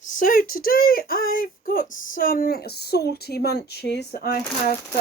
So today I've got some salty munchies. I have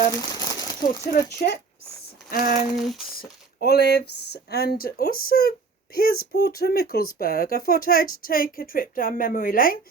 tortilla chips and olives and also Piesporter Michelsberg. I thought I'd take a trip down memory lane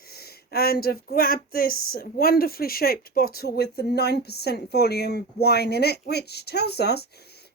and I've grabbed this wonderfully shaped bottle with the 9% volume wine in it, which tells us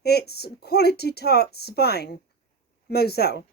it's Quality Tarts Vine, Mosel.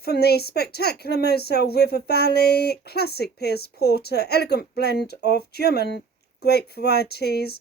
From the spectacular Mosel River Valley, classic Piesporter, elegant blend of German grape varieties,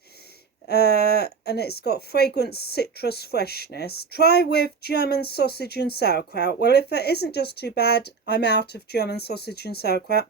and it's got fragrant citrus freshness. Try with German sausage and sauerkraut. Well, if that isn't just too bad, I'm out of German sausage and sauerkraut.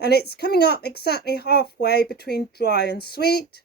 And it's coming up exactly halfway between dry and sweet.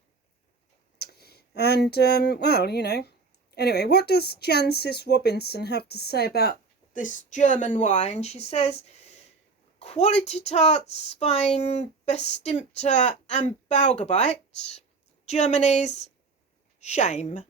And, well, anyway, what does Jancis Robinson have to say about this German wine? She says, Quality Tarts Wein bestimmter Anbaugebiet, Germany's shame.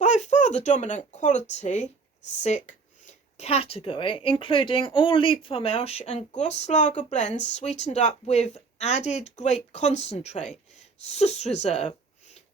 By far the dominant quality, category, including all Liebfrommersch and Grosslager blends sweetened up with added grape concentrate, Sus Reserve.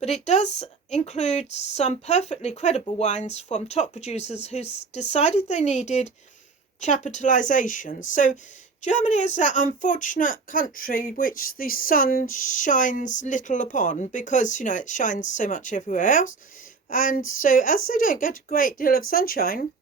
But it does include some perfectly credible wines from top producers who decided they needed capitalization. So Germany is that unfortunate country which the sun shines little upon because, it shines so much everywhere else. And so as they don't get a great deal of sunshine,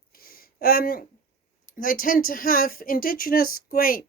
they tend to have indigenous grape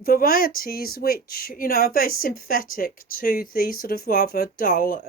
varieties which are very sympathetic to the sort of rather dull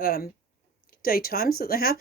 daytimes that they have,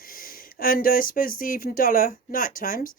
and I suppose the even duller night times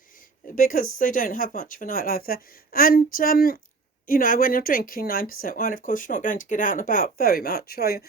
because they don't have much of a nightlife there. And when you're drinking 9% wine, of course you're not going to get out and about very much, are you?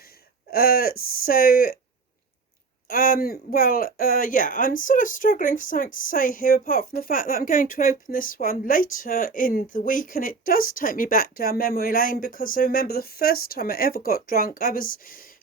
I'm sort of struggling for something to say here, apart from the fact that I'm going to open this one later in the week, and it does take me back down memory lane because I remember the first time I ever got drunk. I was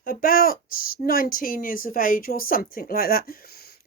about 19 years of age or something like that,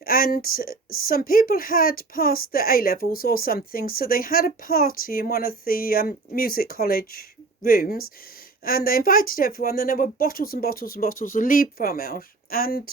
and some people had passed their A-levels or something, so they had a party in one of the music college rooms, and they invited everyone. Then there were bottles and bottles and bottles of Liebfrommersch, and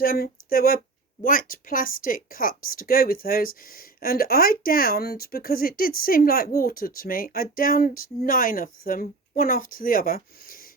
there were white plastic cups to go with those, and I downed, because it did seem like water to me, I downed 9 of them, one after the other.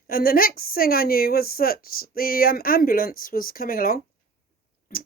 And the next thing I knew was that the ambulance was coming along,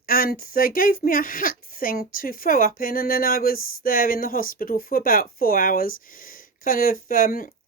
and they gave me a hat thing to throw up in, and then I was there in the hospital for about 4 hours, kind of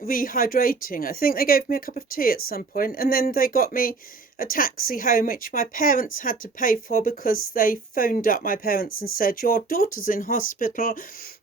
rehydrating. I think they gave me a cup of tea at some point, and then they got me a taxi home, which my parents had to pay for because they phoned up my parents and said, your daughter's in hospital,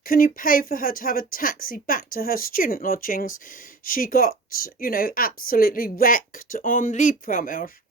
can you pay for her to have a taxi back to her student lodgings? She got, absolutely wrecked on Liebfrommersch.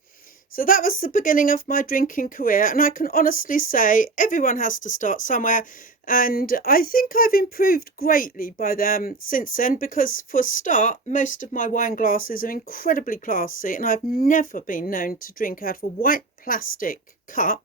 So that was the beginning of my drinking career, and I can honestly say everyone has to start somewhere, and I think I've improved greatly by them since then, because for a start, most of my wine glasses are incredibly classy, and I've never been known to drink out of a white plastic cup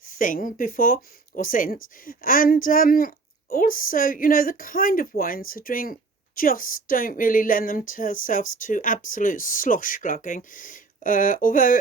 thing before or since. And also, the kind of wines I drink just don't really lend themselves to absolute slosh glugging, although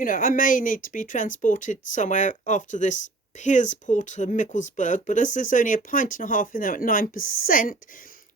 I may need to be transported somewhere after this Piesporter Michelsberg, but as there's only a pint and a half in there at 9%,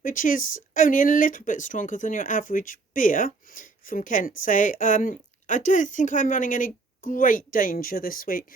which is only a little bit stronger than your average beer from Kent, say, I don't think I'm running any great danger this week.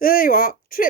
There you are, trip